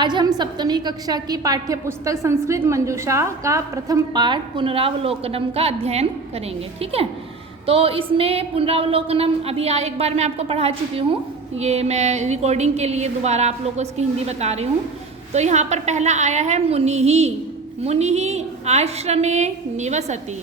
आज हम सप्तमी कक्षा की पाठ्य पुस्तक संस्कृत मंजूषा का प्रथम पाठ पुनरावलोकनम का अध्ययन करेंगे। ठीक है, तो इसमें पुनरावलोकनम अभी एक बार मैं आपको पढ़ा चुकी हूँ। ये मैं रिकॉर्डिंग के लिए दोबारा आप लोगों को इसकी हिंदी बता रही हूँ। तो यहाँ पर पहला आया है मुनिहि आश्रमे निवसति।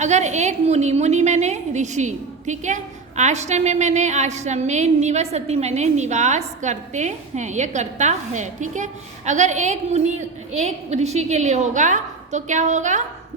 अगर एक मुनि मैंने ऋषि, ठीक है, आश्रम में मैंने आश्रम में, निवसति मैंने निवास करते हैं, यह करता है। ठीक है, अगर एक मुनि एक ऋषि के लिए होगा तो क्या होगा,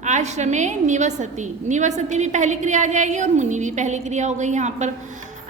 आश्रमे निवसति। निवसति भी पहली क्रिया आ जाएगी और मुनि भी पहली क्रिया हो गई। यहाँ पर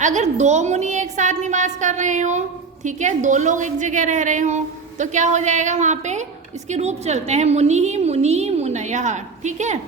अगर दो मुनि एक साथ निवास कर रहे हो, ठीक है, दो लोग एक जगह रह रहे हो, तो क्या हो जाएगा, वहाँ पे इसके रूप चलते हैं मुनि मुनि मुनयः। ठीक है,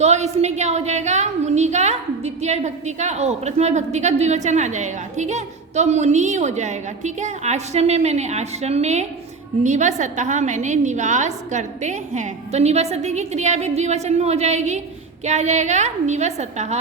तो इसमें क्या हो जाएगा, मुनि का द्वितीय विभक्ति का प्रथमा विभक्ति का द्विवचन आ जाएगा। ठीक है, तो मुनि हो जाएगा। ठीक है, आश्रम में मैंने आश्रम में, निवसतः मैंने निवास करते हैं। तो निवसति की क्रिया भी द्विवचन में हो जाएगी। क्या आ जाएगा, निवसतः।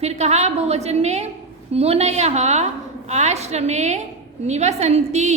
फिर कहा बहुवचन में मुनयः आश्रमे निवसन्ति।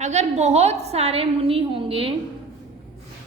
अगर बहुत सारे मुनि होंगे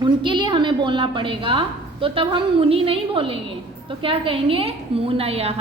उनके लिए हमें बोलना पड़ेगा, तो तब हम मुनि नहीं बोलेंगे, तो क्या कहेंगे, मुनयः।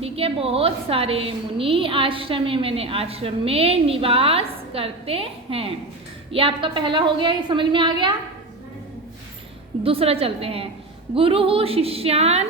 ठीक है, बहुत सारे मुनि आश्रम में मैंने आश्रम में निवास करते हैं। ये आपका पहला हो गया, ये समझ में आ गया। दूसरा चलते हैं, गुरुः शिष्यान्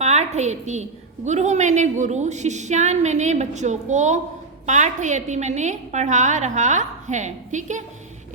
पाठयति। गुरुः मैंने गुरु, शिष्यान् मैंने बच्चों को, पाठयति मैंने पढ़ा रहा है। ठीक है,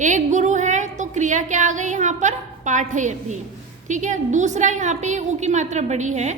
एक गुरु है तो क्रिया क्या आ गई यहाँ पर, पाठयति। ठीक है, दूसरा यहाँ पे ऊ की मात्रा बड़ी है,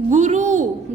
गुरु,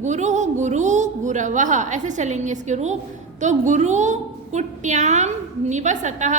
गुरु गुरु गुरवः, ऐसे चलेंगे इसके रूप। तो गुरु कुट्याम निवसतः,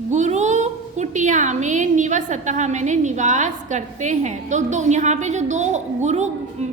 गुरु कुटिया में, निवसतः मैंने निवास करते हैं। तो दो यहाँ पे जो दो गुरु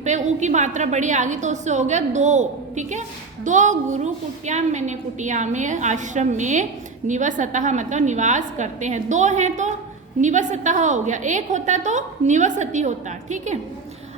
पे ऊ की मात्रा बड़ी आ गई, तो उससे हो गया दो। ठीक है, दो गुरु कुट्याम मैंने कुटिया में आश्रम में, निवसतः मतलब निवास करते हैं। दो हैं तो निवसतः हो गया, एक होता तो निवसति होता। ठीक है,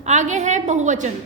आगे है बहुवचन,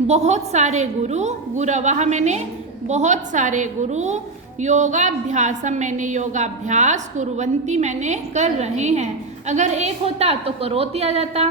बहुत सारे गुरु, गुरवः मैंने बहुत सारे गुरु, योगाभ्यासम मैंने योगाभ्यास, कुर्वन्ति मैंने कर रहे हैं। अगर एक होता तो करोति आ जाता,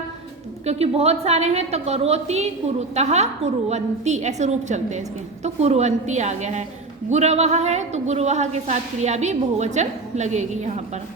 क्योंकि बहुत सारे हैं तो करोति, कुरुतः, कुर्वन्ति, ऐसे रूप चलते हैं इसके, तो कुर्वन्ति आ गया है। गुरवः है तो गुरवः के साथ क्रिया भी बहुवचन लगेगी यहाँ पर।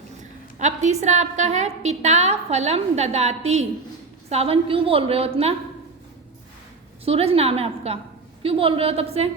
अब तीसरा आपका है, पिता फलम ददाति। सावन क्यों बोल रहे हो इतना, सूरज नाम है आपका, क्यों बोल रहे हो तब से।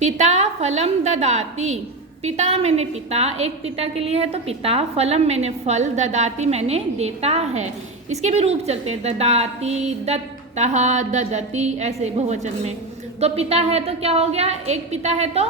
पिता फलम ददाति, पिता मैंने पिता, एक पिता के लिए है तो पिता, फलम मैंने फल, ददाति मैंने देता है। इसके भी रूप चलते हैं, ददाति, दत्तः, ददति, ऐसे बहुवचन में। तो पिता है तो क्या हो गया, एक पिता है तो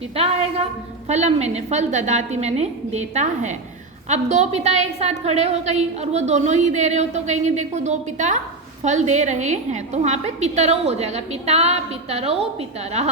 पिता आएगा, फलम मैंने फल, ददाति मैंने देता है। अब दो पिता एक साथ खड़े हो कहीं और वो दोनों ही दे रहे हो, तो कहेंगे देखो दो पिता फल दे रहे हैं, तो वहाँ पे पितरौ हो जाएगा, पिता पितरौ पितरः,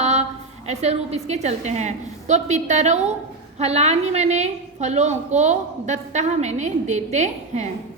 ऐसे रूप इसके चलते हैं। तो पितरौ फलानि मैंने फलों को, दत्तः मैंने देते हैं।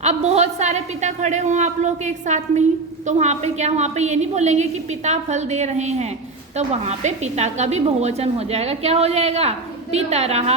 अब बहुत सारे पिता खड़े हों आप लोग एक साथ में ही, तो वहाँ पे क्या, वहाँ पे ये नहीं बोलेंगे कि पिता फल दे रहे हैं, तो वहाँ पे पिता का भी बहुवचन हो जाएगा। क्या हो जाएगा, पितरः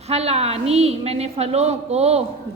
फलानि मैंने फलों को,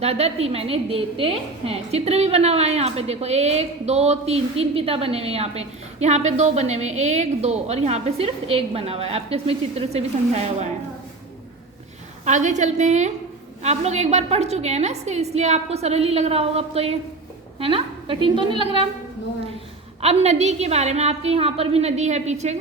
ददति मैंने देते हैं। चित्र भी बना हुआ है यहाँ पे, देखो 1 2 3, 3 पिता बने हुए हैं यहाँ पे 2 बने हुए, 1 2, और यहाँ पे सिर्फ 1 बना हुआ है। आपके इसमें चित्र से भी समझाया हुआ है। आगे चलते हैं, आप लोग एक बार पढ़ चुके हैं ना इसके, इसलिए आपको सरल ही लग रहा होगा अब तो, ये है ना, कठिन तो नहीं लग रहा। अब नदी के बारे में, आपके यहाँ पर भी नदी है पीछे,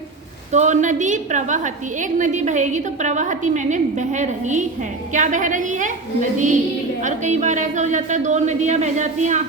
तो नदी प्रवहति, एक नदी बहेगी तो प्रवहति मैंने बह रही है। क्या बह रही है, नदी। और कई बार ऐसा हो जाता है दो नदियाँ बह जाती हैं,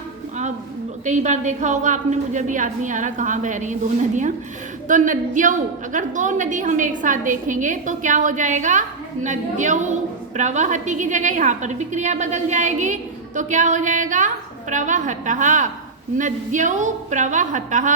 कई बार देखा होगा आपने, मुझे भी याद नहीं आ रहा कहाँ बह रही हैं दो नदियाँ। तो नद्यौ, अगर दो नदी हम एक साथ देखेंगे तो क्या हो जाएगा, नद्यौ प्रवहति की जगह यहाँ पर भी क्रिया बदल जाएगी, तो क्या हो जाएगा, प्रवहतः, नद्यौ प्रवहतः।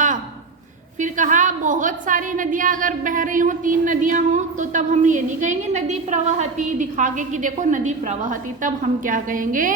फिर कहा बहुत सारी नदियाँ अगर बह रही हों, 3 नदियाँ हों, तो तब हम ये नहीं कहेंगे नदी प्रवहति दिखा के कि देखो नदी प्रवहति, तब हम क्या कहेंगे,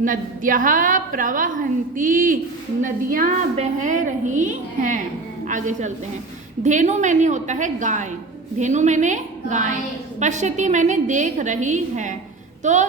नद्यः प्रवहन्ति, नदियाँ बह रही हैं। आगे चलते हैं, धेनु मैंने होता है गाय, धेनु मैंने गाय, पश्यति मैंने देख रही है, तो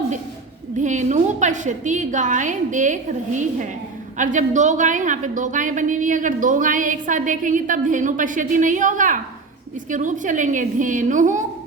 धेनु पश्यति गाय देख रही है। और जब दो गायें, यहाँ पे दो गायें बनी हुई है, अगर दो गायें एक साथ देखेंगी तब धेनु पश्यति नहीं होगा, इसके रूप चलेंगे धेनु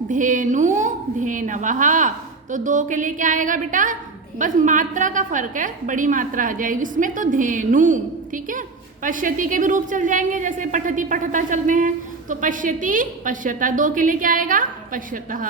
धेनु धेनवः। तो दो के लिए क्या आएगा बेटा, बस मात्रा का फर्क है, बड़ी मात्रा आ जाएगी इसमें, तो धेनु। ठीक है, पश्यति के भी रूप चल जाएंगे, जैसे पठति पठता चलते हैं, तो पश्यति पश्यता, दो के लिए क्या आएगा पश्यतः।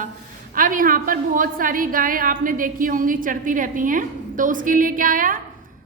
अब यहाँ पर बहुत सारी गायें आपने देखी होंगी चरती रहती हैं, तो उसके लिए क्या आया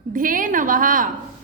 धेनवः,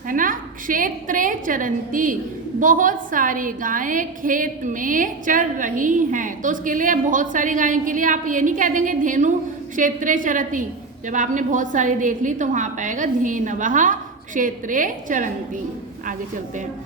है ना। क्षेत्रे चरन्ति, बहुत सारी गायें खेत में चर रही हैं, तो उसके लिए बहुत सारी गायें के लिए आप ये नहीं कह देंगे धेनु क्षेत्रे चरति, जब आपने बहुत सारी देख ली तो वहाँ पे आएगा धेनवः क्षेत्रे चरन्ति। आगे चलते हैं,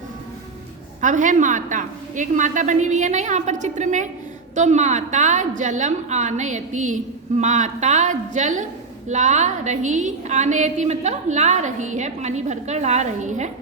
अब है माता, एक माता बनी हुई है ना यहाँ पर चित्र में, तो माता जलम आनयति, माता जल ला रही, आनयति मतलब ला रही है, पानी भरकर ला रही है।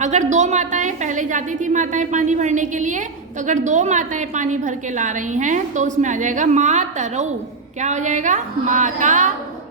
अगर दो माताएं पहले जाती थी माताएं पानी भरने के लिए, तो अगर दो माताएं पानी भर के ला रही हैं तो उसमें आ जाएगा मातरौ, क्या हो जाएगा माता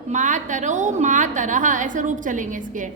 मातरौ मातरः, ऐसे रूप चलेंगे इसके।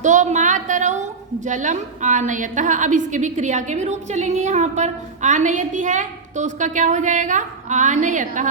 तो मातरौ जलम आनयतः, अब इसके भी क्रिया के भी रूप चलेंगे, यहाँ पर आनयति है तो उसका क्या हो जाएगा आनयतः,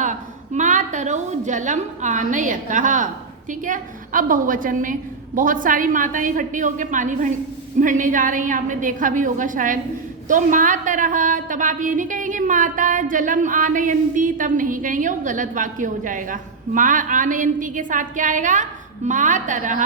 मातरौ जलम आनयतः। ठीक है, अब बहुवचन में बहुत सारी माताएं इकट्ठी होकर पानी भरने जा रही हैं, आपने देखा भी होगा शायद, तो मातरः, तब आप ये नहीं कहेंगे माता जलम आनयन्ति, तब नहीं कहेंगे, वो गलत वाक्य हो जाएगा। माँ आनयन्ति के साथ क्या आएगा मातरः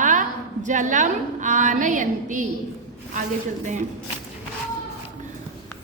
जलम आनयन्ति। आगे चलते हैं,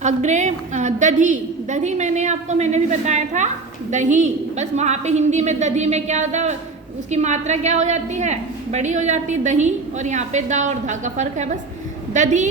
अग्रे दधी, दधी मैंने भी बताया था दही, बस वहाँ पे हिंदी में दधी में क्या होता है, उसकी मात्रा क्या हो जाती है बड़ी हो जाती है दही, और यहाँ पे द और धा का फर्क है बस। दधी,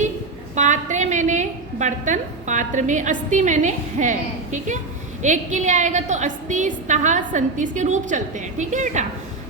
पात्रे मैंने बर्तन, पात्र में, अस्ति मैंने है। ठीक है, एक के लिए आएगा तो अस्ति स्तः सन्ति, इसके रूप चलते हैं। ठीक है बेटा,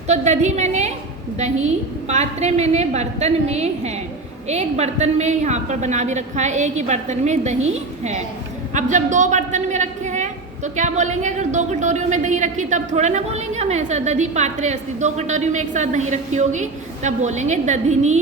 तो दधी मैंने दही, पात्रे मैंने बर्तन में है, एक बर्तन में यहाँ पर बना भी रखा है, एक ही बर्तन में दही है। अब जब दो बर्तन में रखे हैं तो क्या बोलेंगे, अगर दो कटोरियों में दही रखी तब थोड़ा ना बोलेंगे हम ऐसा दधी पात्रे अस्ति, दो कटोरियों में एक साथ दही रखी होगी तब बोलेंगे दधिनी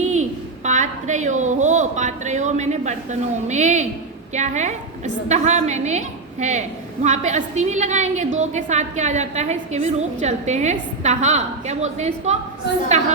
पात्रयोः, पात्रयोः मैंने बर्तनों में, क्या है स्तः मैंने है, वहाँ पे अस्ति नहीं लगाएंगे, दो के साथ क्या आ जाता है, इसके भी रूप चलते हैं स्तः, क्या बोलते हैं इसको स्तः।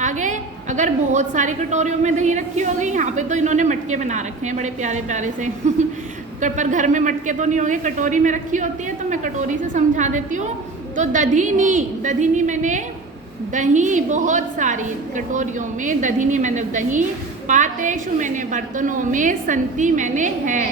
आगे, अगर बहुत सारी कटोरियों में दही रखी होगी, यहाँ पे तो इन्होंने मटके बना रखे हैं बड़े प्यारे प्यारे से पर घर में मटके तो नहीं होंगे, कटोरी में रखी होती है, तो मैं कटोरी से समझा देती हूँ। तो दधिनी, दधिनी मैंने दही, बहुत सारी कटोरियों में, दधिनी मैंने दही, पात्रेषु मैंने बर्तनों में, सन्ति मैंने है,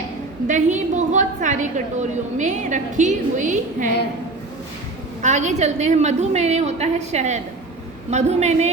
दही बहुत सारी कटोरियों में रखी हुई है। आगे चलते हैं, मधु मैंने होता है शहद, मधु मैंने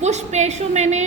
पुष्पेषु मैंने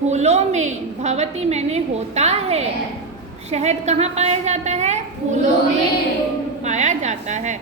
फूलों में, भवती मैंने होता है। शहद कहाँ पाया जाता है, फूलों में पाया जाता है।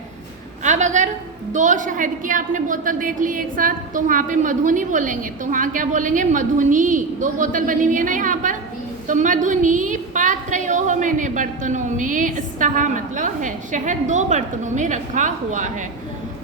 अब अगर दो शहद की आपने बोतल देख ली एक साथ, तो वहाँ पे मधुनी बोलेंगे, तो वहाँ क्या बोलेंगे मधुनी, दो बोतल बनी हुई है ना यहाँ पर, तो मधुनी पात्रयोः मैंने बर्तनों में, स्तः मतलब है, शहद दो बर्तनों में रखा हुआ है।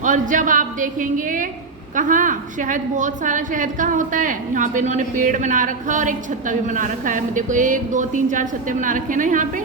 और जब आप देखेंगे कहाँ शहद, बहुत सारा शहद कहाँ होता है, यहाँ पे इन्होंने पेड़ बना रखा और एक छत्ता भी बना रखा है, देखो 1 2 3 4 छत्ते बना रखे हैं ना यहाँ पे।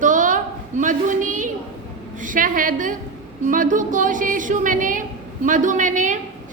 तो मधुनी शहद, मधुकोशेषु मैंने, मधु मैंने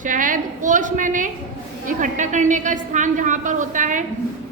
शहद, कोश मैंने इकट्ठा करने का स्थान जहाँ पर होता है।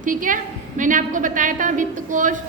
ठीक है, मैंने आपको बताया था वित्त कोश,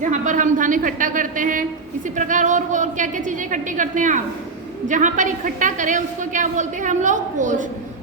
जहाँ पर हम धन इकट्ठा करते हैं। इसी प्रकार और क्या क्या चीज़ें इकट्ठी करते हैं आप, जहाँ पर इकट्ठा करें उसको क्या बोलते हैं हम लोग, कोश।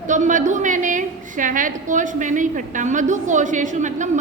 तो मधु मैंने शहद, कोश मैंने इकट्ठा, मधुकोशेषु मतलब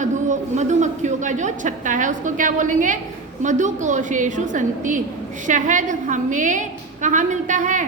मधुमक्खियों का जो छत्ता है उसको क्या बोलेंगे, मधुकोशेषु सन्ति। शहद हमें कहाँ मिलता है,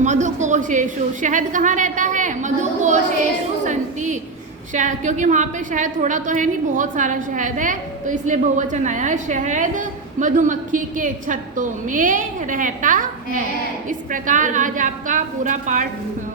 मधुकोशेषु, शहद कहाँ रहता है, मधुकोशेषु सन्ति। क्योंकि वहाँ पे शहद थोड़ा तो है नहीं, बहुत सारा शहद है, तो इसलिए बहुवचन आया है, शहद मधुमक्खी के छत्तों में रहता है। इस प्रकार आज आपका पूरा पाठ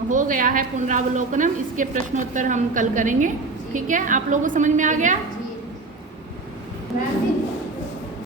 हो गया है पुनरावलोकनम। इसके प्रश्नोत्तर हम कल करेंगे। ठीक है, आप लोगों को समझ में आ गया।